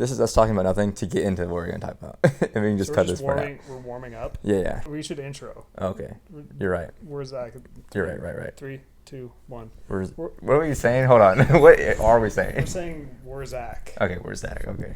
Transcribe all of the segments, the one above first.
This is us talking about nothing to get into what we're going to talk about. And we can just cut this part out. We're warming up? Yeah. We should intro. Okay. You're right. Where's that? You're right. 3, 2, 1. What are we saying? Hold on. What are we saying? We're saying, where's Zach? Okay, where's Zach? Okay.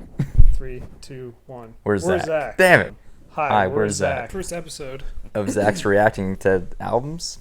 3, 2, 1. Where's Zach? Damn it. Hi, where's Zach? First episode of Zach's reacting to albums.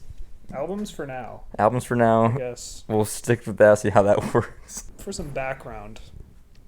Albums for now. I guess. We'll stick with that, see how that works. For some background,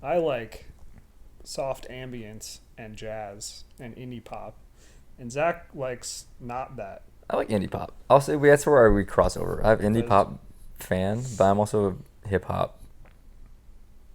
I like soft ambience and jazz and indie pop. And Zach likes not that. I like indie pop. I'll say that's where we cross over. I'm an indie pop fan, but I'm also a hip hop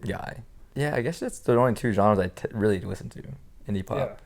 guy. Yeah, I guess that's the only two genres I really listen to. Indie pop,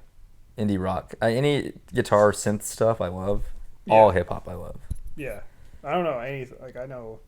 indie rock. Any guitar synth stuff I love. All hip hop I love. Yeah. I don't know anything. Like, I know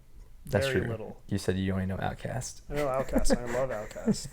that's very true. little. You said you only know Outkast. I know Outkast, and I love Outkast.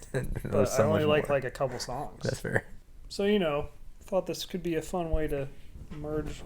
But I only like a couple songs. That's fair. So, thought this could be a fun way to merge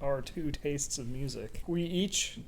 our two tastes of music. We each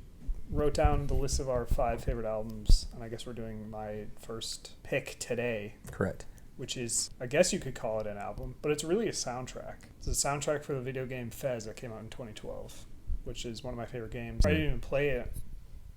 wrote down the list of our 5 favorite albums, and I guess we're doing my first pick today. Correct. Which is, I guess you could call it an album, but it's really a soundtrack. It's a soundtrack for the video game FEZ that came out in 2012, which is one of my favorite games. I didn't even play it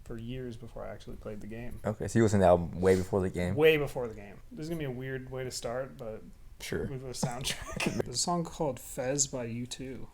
for years before I actually played the game. Okay, so you listened to the album way before the game? Way before the game. This is going to be a weird way to start, but sure. With a soundtrack. There's a song called FEZ by U2.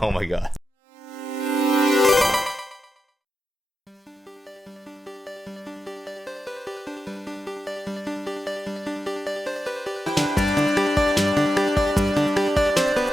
Oh my god.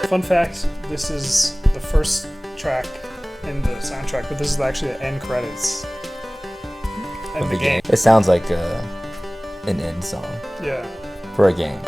Fun fact, this is the first track in the soundtrack, but this is actually the end credits of the game. It sounds like an end song. Yeah. For a game.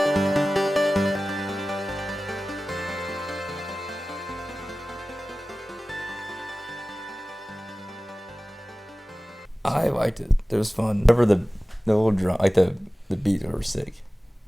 I liked it. It was fun. Whatever the little drum, like the beats were sick.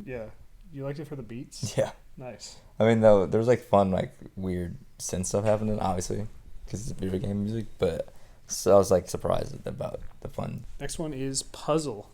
Yeah. You liked it for the beats? Yeah. Nice. I mean, though, there was like fun, like weird synth stuff happening, obviously, because it's video game music. But so I was like surprised about the fun. Next one is Puzzle.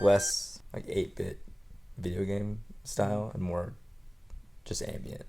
Less like 8-bit video game style and more just ambient.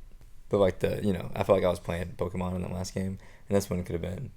But like I felt like I was playing Pokemon in that last game, and this one could have been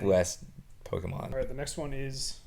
less Pokemon. All right, the next one is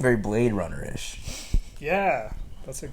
very Blade Runner-ish. Yeah, that's an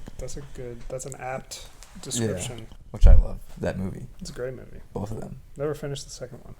apt description. Yeah, which I love that movie. It's a great movie. Both of them. Never finished the second one.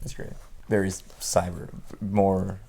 That's great. Very cyber, more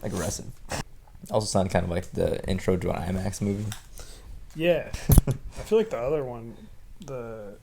aggressive. Also sounded kind of like the intro to an IMAX movie. Yeah, I feel like the other one, the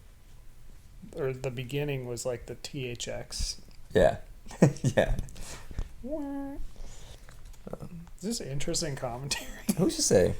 beginning was like the THX. Yeah, yeah. Is this interesting commentary? Who's to say?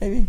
Maybe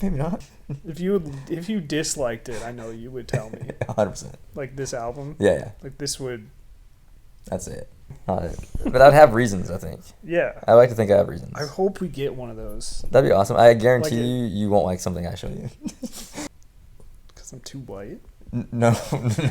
not. If you disliked it, I know you would tell me. 100%. Like this album. Yeah. Like this would. That's it. But I'd have reasons, I think. Yeah. I like to think I have reasons. I hope we get one of those. That'd be awesome. I guarantee Like it. you won't like something I show you. Because I'm too white. No,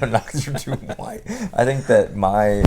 not because you're too white. I think that my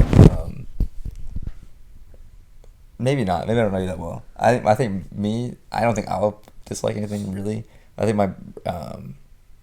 maybe not. Maybe I don't know you that well. I think me. I don't think I'll dislike anything really. I think my You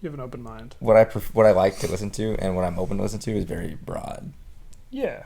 have an open mind. what I like to listen to and what I'm open to listen to is very broad. Yeah.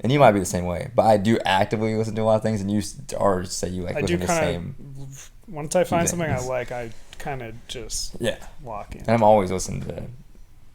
And you might be the same way, but I do actively listen to a lot of things, and you or say you like I listen do to the kind same. of. Once I find something I things. like, I kind of just Yeah, lock in. and I'm always listening to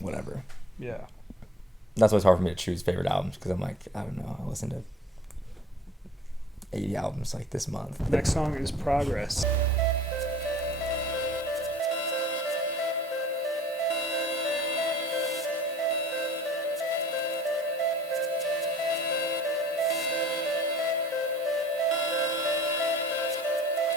whatever. Yeah. That's why it's hard for me to choose favorite albums because I'm like, I don't know, I listen to 80 albums like this month. Next song is Progress.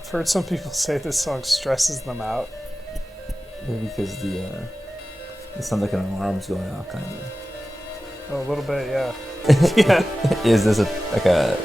I've heard some people say this song stresses them out. Maybe because the it sounds like an alarm's going off, kind of. A little bit, yeah. Yeah. Is this like a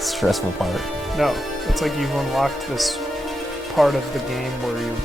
stressful part? No, it's like you've unlocked this part of the game where you're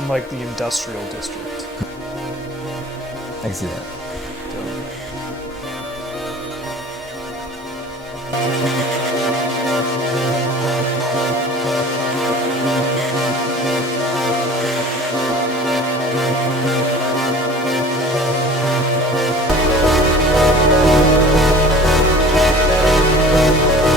in like the industrial district. I can see that.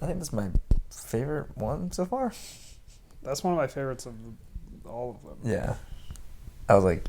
I think that's my favorite one so far. That's one of my favorites of all of them. Yeah. I was like,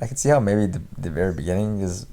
I can see how maybe the very beginning is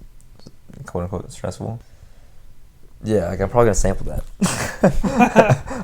quote unquote stressful. Yeah, like I'm probably gonna sample that.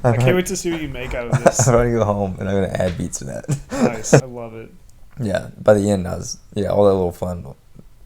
I can't wait to see what you make out of this. I'm gonna go home and I'm gonna add beats to that. Nice, I love it. Yeah, by the end I was all that little fun,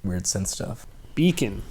weird synth stuff. Beacon.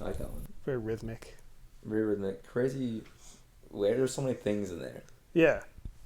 I like that one. Very rhythmic. Very rhythmic, crazy. There's so many things in there. Yeah,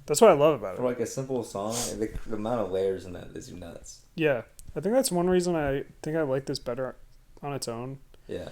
that's what I love about For it. like a simple song, the amount of layers in that is nuts. Yeah, I think that's one reason I think I like this better on its own. Yeah.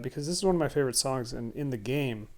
Because this is one of my favorite songs, and in the game,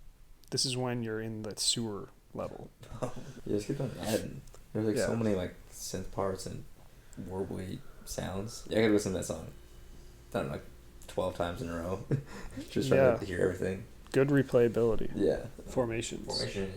this is when you're in the sewer level. Yeah, just keep on adding. There's like Yeah. so many like synth parts and warbly sounds. Yeah, I gotta listen to that song. Done it like 12 times in a row. Just trying Yeah. to hear everything. Good replayability. Yeah. Formations. Formation.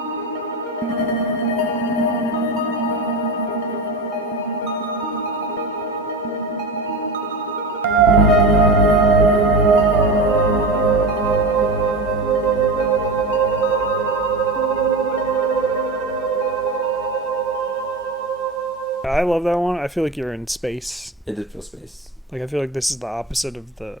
I love that one. I feel like you're in space. It did feel space. Like, I feel like this is the opposite of the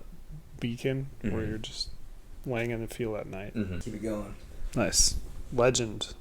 Beacon, where Mhm. you're just laying in the field at night. Mm-hmm. Keep it going. Nice. Legend.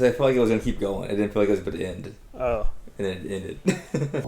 I felt like it was gonna keep going. It didn't feel like it was about to end, Oh. and then it ended.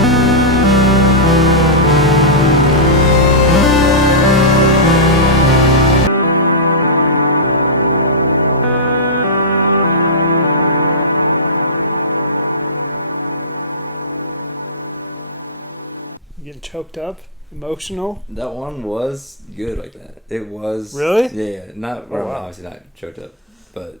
You getting choked up? Emotional? That one was good like that. It was Really? Yeah. Not Oh, wow. obviously not choked up, but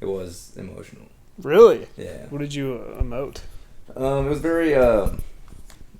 it was emotional. Really? Yeah. What did you emote? It was very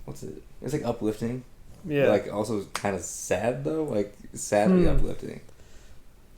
what's it? It's like uplifting. Yeah. Like also kind of sad though, like sadly uplifting.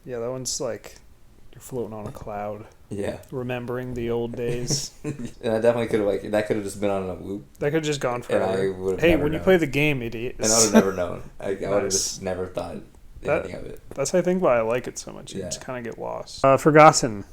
Yeah, that one's like you're floating on a cloud, Yeah. remembering the old days. And I definitely could have that could have just been on a loop, That could have just gone and forever. I would have. Hey, never when you known. play the game, idiot. And I would have never known. I would have Nice. just never thought That- anything of it. That's I think why I like it so much. You Yeah. just kind of get lost. Forgotten.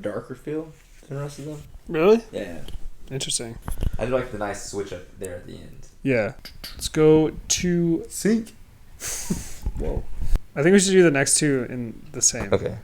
Darker feel than the rest of them. Really? Yeah. Interesting. I do like the nice switch up there at the end. Yeah. Let's go to Sync. Whoa. I think we should do the next two in the same. Okay.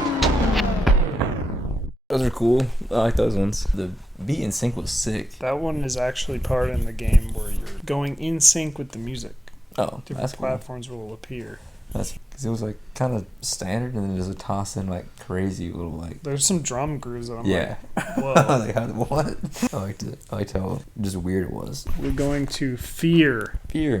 Those are cool. I like those ones. The beat in sync was sick. That one is actually part in the game where you're going in sync with the music. Oh, Different that's cool. platforms will appear. That's because it was like kind of standard, and then there's a toss in like crazy little like. There's some drum grooves that I'm Yeah. like, whoa. Like what? I liked it. I liked how just weird it was. We're going to Fear. Fear.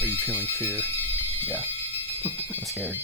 Are you feeling fear? Yeah. I'm scared.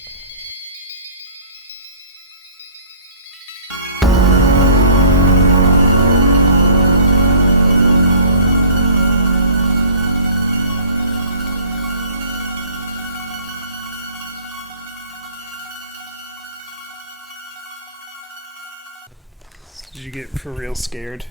Did you get for real scared?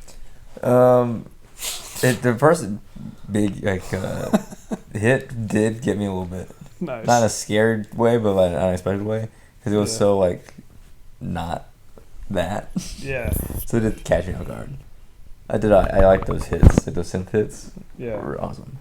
The first big hit did get me a little bit. Nice. Not in a scared way, but like an unexpected way, because it was Yeah. so like not that. Yeah. So it did catch me off guard. I like those hits, like those synth hits. Yeah. Were awesome.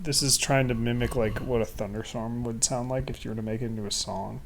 This is trying to mimic like what a thunderstorm would sound like if you were to make it into a song.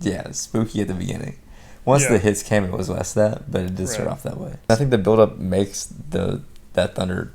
Yeah, spooky at the beginning. Once Yeah. the hits came, it was less that, but it did start Right. off that way. I think the build up makes that thunder,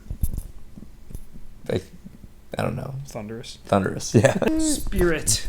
like, I don't know, Thunderous. thunderous. Yeah. Spirit.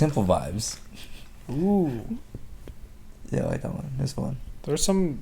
Temple Vibes. Ooh. Yeah, I like that one. It's fun. There's some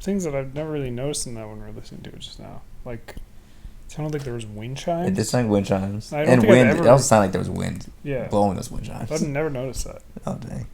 things that I've never really noticed in that one we're listening to it just now. Like, it sounded like there was wind chimes. It did sound like wind chimes. I don't And think I've wind. ever- It also sounded like there was wind Yeah. blowing those wind chimes. I've never noticed that. Oh, dang.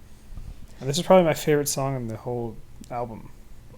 And this is probably my favorite song in the whole album.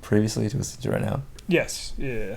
Previously to listen to right now. Yes. Yeah.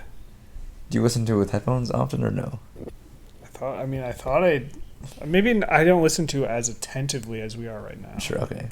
Do you listen to it with headphones often or no? I thought maybe I don't listen to it as attentively as we are right now. Sure, okay.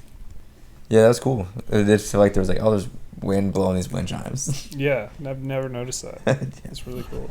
Yeah, that was cool. It did feel like there was like, oh, there's wind blowing these wind chimes. Yeah, I've never noticed that. Yeah. It's really cool.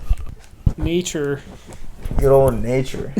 Nature. Good old nature.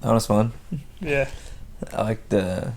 That was fun. Yeah. I liked the.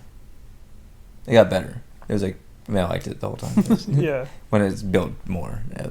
It got better. It was like, I mean, I liked it the whole time. Yeah. When it's built more, I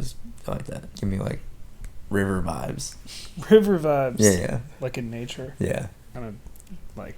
like that. Give me like river vibes. River vibes. Yeah. Like in nature. Yeah. Kind of like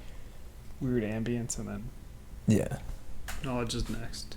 weird ambience, and then Yeah. knowledge is next.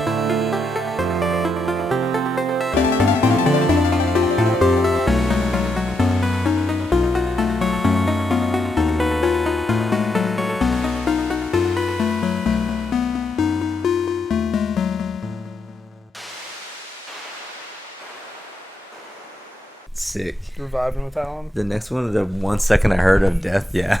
Sick. You're vibing with that one? The next one, the 1 second I heard of death, yeah.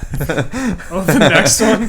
Oh, the next one?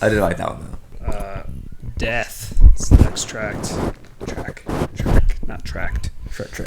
I did like that one though. Death. It's the next track, not tracked. Track.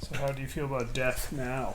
So how do you feel about death now?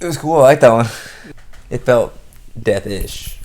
It was cool. I like that one. It felt death-ish.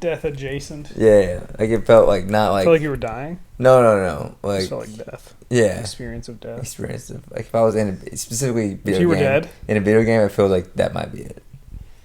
Death adjacent. Yeah. Like it felt like not I like. felt like you were dying. No. It Like just felt like death. yeah. Experience of death. Experience of like if I was in a, specifically video If you were game, dead? in a video game, I feel like that might be it.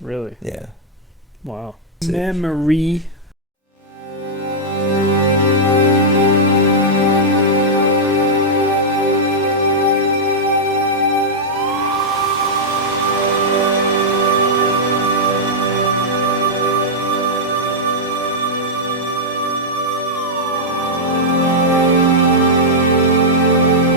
Really? Yeah. Wow. Sick. Memory.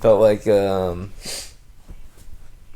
felt like I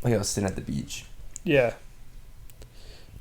was sitting at the beach. Yeah.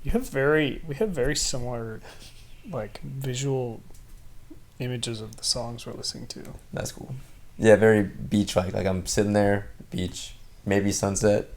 We have very similar, like, visual images of the songs we're listening to. That's cool. Yeah, very beach-like. Like, I'm sitting there, beach, maybe sunset,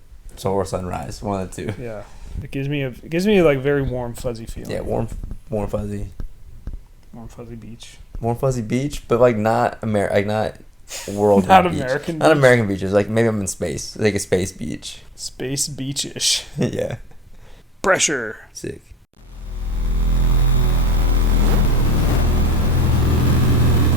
or sunrise, one of the two. Yeah. It gives me like very warm, fuzzy feeling. Yeah, warm, fuzzy. Warm, fuzzy beach. Warm, fuzzy beach, but, like, not not world Not beach. American Not beach? American beaches. Like, maybe I'm in space. Like a space beach. Space beach-ish. Yeah. Pressure. Sick.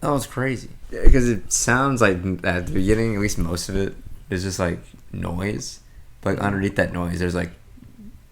That was crazy. Because it sounds like at the beginning, at least most of it, is just like noise. But like underneath that noise, there's like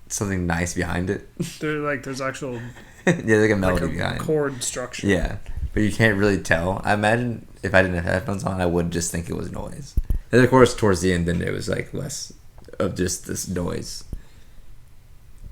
something nice behind it. There's actual Yeah, like a melody like a behind. chord structure. Yeah, but you can't really tell. I imagine if I didn't have headphones on, I would just think it was noise. And of course, towards the end, then it was like less of just this noise.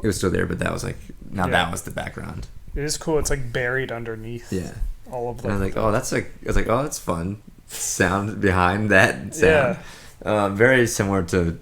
It was still there, but that was like that was the background. It is cool. It's like buried underneath. Yeah. All of And I them. was like, oh, that's like. I was like, oh, that's fun. Sound behind that sound. Yeah. Very similar to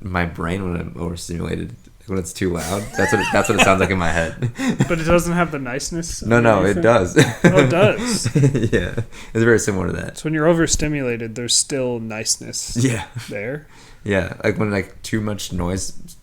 my brain when I'm overstimulated. When it's too loud, that's what it sounds like in my head. But it doesn't have the niceness. No, it does. Oh, it does. Yeah, it's very similar to that. So when you're overstimulated, there's still niceness. Yeah. There. Yeah, like when like too much noise.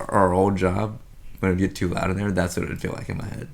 Our old job, when it get too loud in there, that's what it would feel like in my head.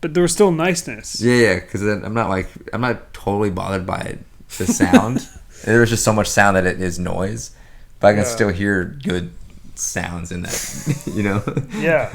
But there was still niceness. Yeah, because then I'm not totally bothered by the sound. There was just so much sound that it is noise, but I can still hear good sounds in that, you know? Yeah.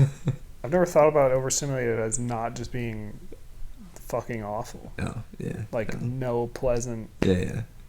I've never thought about overstimulated as not just being fucking awful. Oh, yeah. Like no pleasant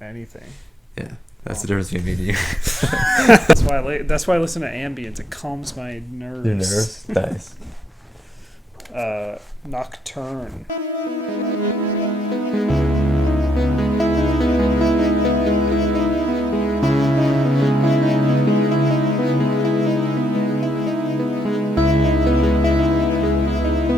anything. Yeah. That's the difference between me and you. That's why I listen to ambience. It calms my nerves. Your nerves? Nice. Nocturne.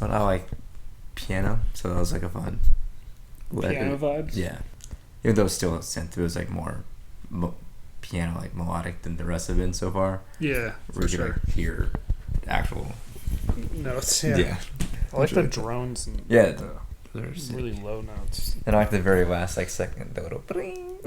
But I like piano, so that was like a fun Piano vibes? Yeah, even though it was still a synth, it was like more piano, like melodic than the rest have been so far. Yeah, where you could like hear actual notes. Yeah, I like the drones and the really low notes. And I like the very last like second, the little bling.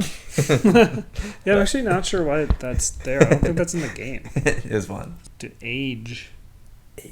Yeah, I'm actually not sure why that's there. I don't think that's in the game. It is one. To age.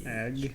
Egg.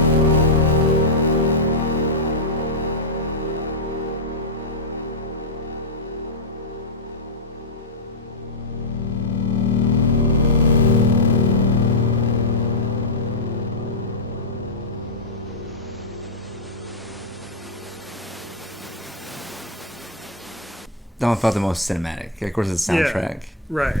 That one felt the most cinematic. Of course, it's a soundtrack. Yeah, right.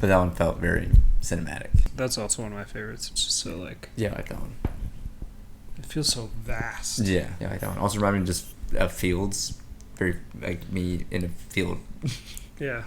But that one felt very cinematic. That's also one of my favorites. It's just so like... Yeah, I like that one. It feels so vast. Yeah, I like that one. Also reminded me just of fields. very like me in a field. Yeah.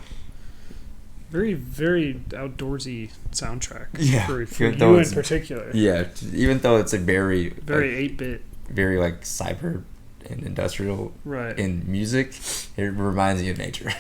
Very, very outdoorsy soundtrack. Yeah, For even though you in it's- particular. Yeah, even though it's a very Very 8-bit. very like cyber and industrial Right. in music, it reminds me of nature.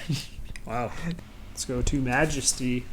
Wow. Let's go to Majesty.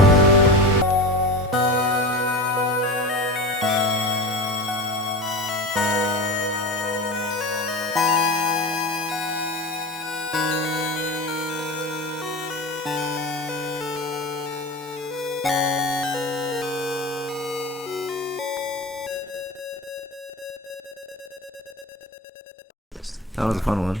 That was a fun one.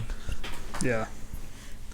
Yeah.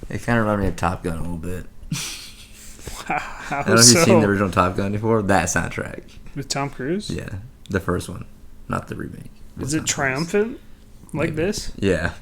It kind of reminded me of Top Gun a little bit. How I don't know if so? you've seen the original Top Gun before. That soundtrack. With Tom Cruise? Yeah, the first one, not the remake. Is it triumphant like Maybe. this? Yeah,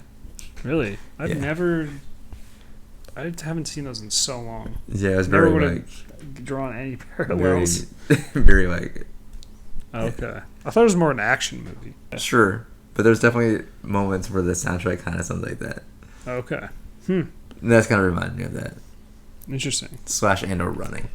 Really? I've Yeah. never. I haven't seen those in so long. yeah, it was Never very would've like drawn any very, parallels. very like Okay. I thought it was more an action movie. sure, but there's definitely moments where the soundtrack kind of sounds like that. Okay. And that's kind of reminded me of that. Interesting. Slash and or running.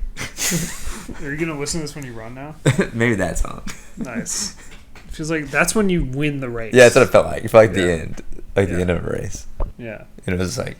Are you gonna listen to this when you run now? Maybe that song. Nice. Feels like that's when you win the race. Yeah, that's what it felt like. It felt like Yeah. the end, like Yeah. the end of a race. Yeah. And it was like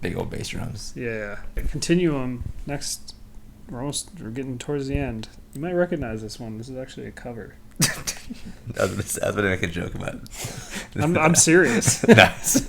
big old bass drums. Yeah. Continuum. Next, we're getting towards the end. You might recognize this one. This is actually a cover. I was going to make a joke about it. I'm serious. Nice.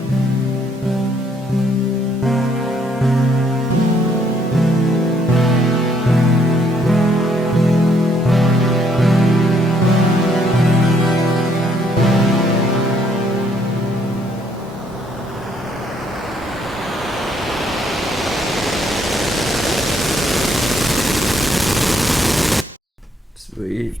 Sweet.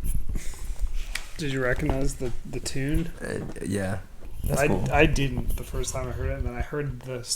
Did you recognize the tune? Yeah. That's cool. I didn't the first time I heard it, and then I heard the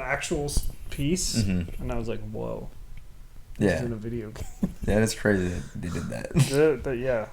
actual piece, Mm-hmm. and I was like, "Whoa!" This is Yeah. in a video game. Yeah, that's crazy that they did that. Yeah,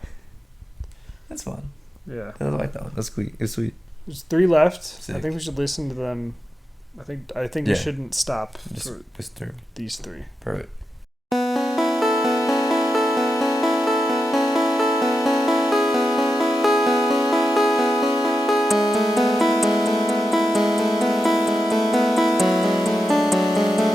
That's fun. yeah. I like that one. That's sweet. It's sweet. There's 3 left. I Sick. think we should listen to them. I think Yeah. we shouldn't stop Just for through. these 3. Perfect.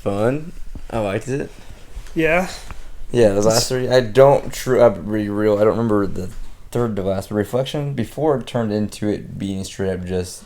fun. I liked it. Yeah. Yeah, the last three. I don't be real. I don't remember the third to last. But Reflection, before it turned into it being straight up just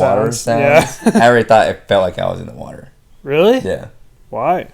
water sounds. Yeah. I already thought it felt like I was in the water. Really? Yeah. Why?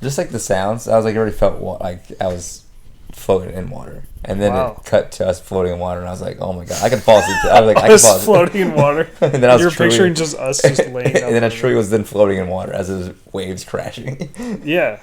Just like the sounds. I was like, I already felt like I was floating in water. And then it cut to us floating in water, and I was like, oh my god, I could fall asleep. I was like, I could fall asleep. Floating in water. And then I was You're picturing just us just laying down. And then I truly was then floating in water as the waves crashing. Yeah.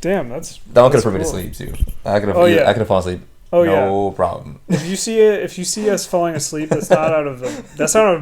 Damn, that's that one could have put me to sleep too. I could have. I could have fallen asleep. No problem. If you see us falling asleep, that's not out of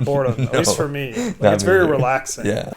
boredom. At least for me, it's very relaxing. Yeah.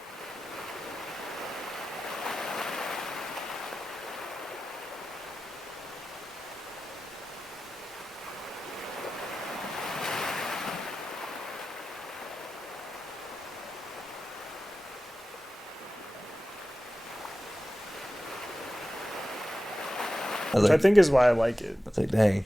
Which I think is why I like it. It's like, dang.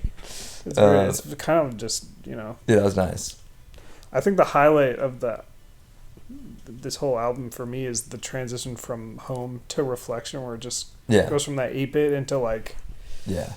It's kind of just, Yeah, that was nice. I think the highlight of this whole album for me is the transition from Home to Reflection, where it just goes from that 8-bit into like... Yeah.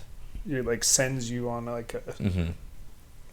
It like sends you on like a... Mm-hmm.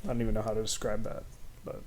I don't even know how to describe that, but...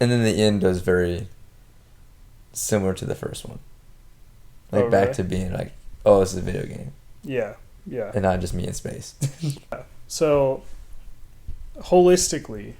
And then the end was very similar to the first one. Like back to being like, oh, this is a video game. Yeah. Yeah. And not just me in space. So, holistically,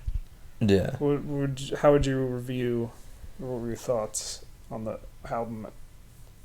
how would you review? What were your thoughts on the album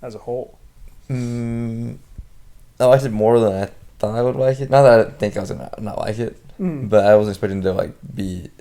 as a whole? I liked it more than I thought I would like it. Not that I didn't think I was gonna not like it, but I wasn't expecting to like be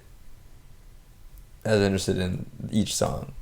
as interested in each song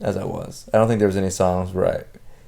as I was. I don't think there was any songs where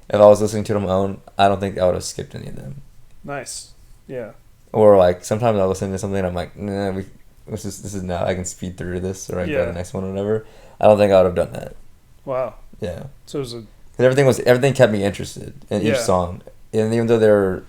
if I was listening to it on my own, I don't think I would have skipped any of them. Nice. Yeah. Or like sometimes I listen to something and I'm like, nah, this is now I can speed through this or I go to the next one or whatever. I don't think I would have done that. Wow. Yeah. So it was everything kept me interested in each song, and even though they're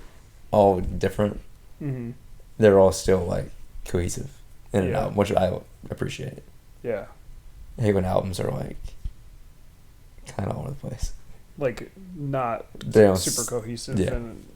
all different, they're all still like cohesive in an album, which I appreciate. Yeah. I hate when albums are like kind of all over the place. Like not super cohesive and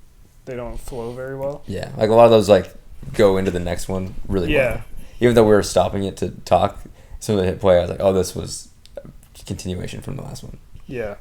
they don't flow very well. Yeah, like a lot of those like go into the next one really well. Even though we were stopping it to talk, as soon as I hit play, I was like, oh, this was a continuation from the last one. Yeah.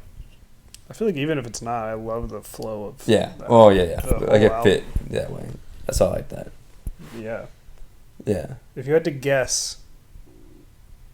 I feel like even if it's not, I love the flow of like it fit that way. That's all I like that. Yeah. Yeah. If you had to guess,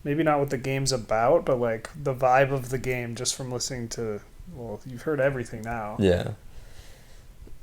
maybe not what the game's about, but like the vibe of the game just from listening to, well, you've heard everything now. Yeah.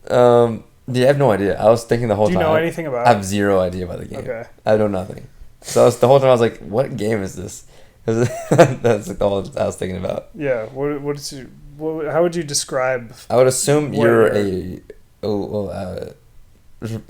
I have no idea. I was thinking the whole time. Do you know anything about it? I have zero idea about the game. Okay. I know nothing. So the whole time I was like, what game is this? That's like all I was thinking about. Yeah. How would you describe? I would assume you're in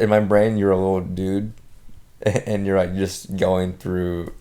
my brain, you're a little dude, and you're like just going through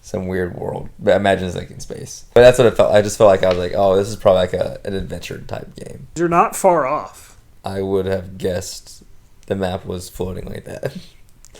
some weird world. But I imagine it's like in space. But that's what it felt. I just felt like I was like, oh, this is probably like an adventure type game. You're not far off. I would have guessed the map was floating like that.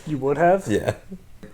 You would have? Yeah.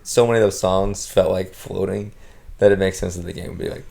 So many of those songs felt like floating that it makes sense that the game would be like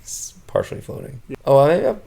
partially floating. Yeah. Oh, maybe I've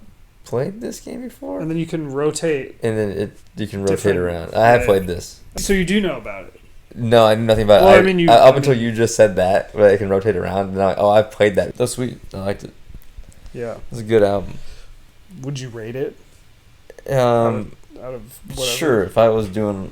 played this game before. And then you can rotate. And then you can rotate around. I have played this. So you do know about it? No, I knew nothing about it. Well, up until you just said that, where I can rotate around, and I'm like, oh, I've played that. So sweet. I liked it. Yeah. It's a good album. Would you rate it? Out of whatever? Sure. If I was doing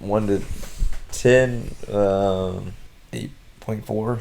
1 to 10, 8.4.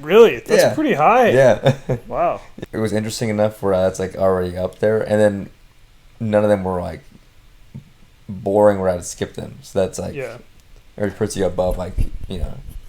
Really? That's pretty high. Yeah. Wow. It was interesting enough where it's like already up there, and then none of them were like boring where I'd skip them. So that's like or it puts you above like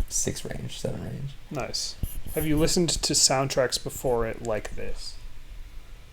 6 range, 7 range. Nice. Have you listened to soundtracks before it like this?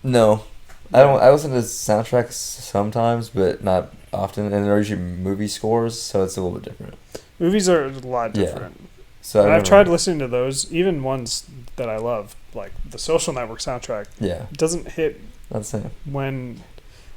No. I don't. I listen to soundtracks sometimes, but not often, and they're usually movie scores, so it's a little bit different. Movies are a lot different. Yeah. So I've tried listening to those, even ones that I love, like the Social Network soundtrack. Yeah. It doesn't hit. That's the same. When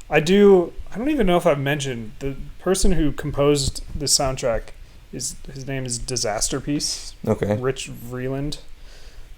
I don't even know if I've mentioned the person who composed this soundtrack his name is Disasterpeace. Okay. Rich Vreeland.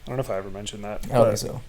I don't know if I ever mentioned that. I don't think so.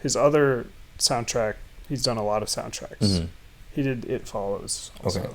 His other soundtrack He's done a lot of soundtracks. Mm-hmm. He did It Follows also. Okay.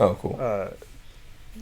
Oh, cool.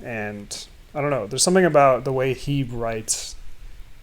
And I don't know. There's something about the way he writes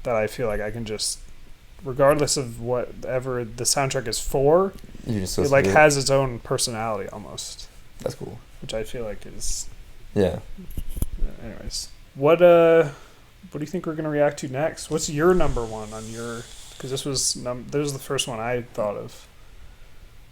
that I feel like I can just, regardless of whatever the soundtrack is for, You just it like has its own personality almost. That's cool. Which I feel like is. Yeah. Anyways, what do you think we're gonna react to next? What's your number one on your? Because this was the first one I thought of.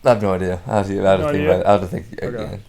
I have no idea. I have to think about it. I have to think again.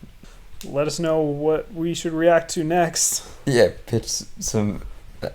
Let us know what we should react to next. Yeah, pitch some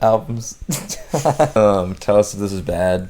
albums. Tell us if this is bad.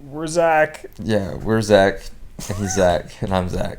We're Zach. Yeah, we're Zach, and he's Zach, and I'm Zach,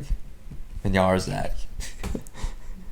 and y'all are Zach.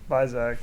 Bye, Zach.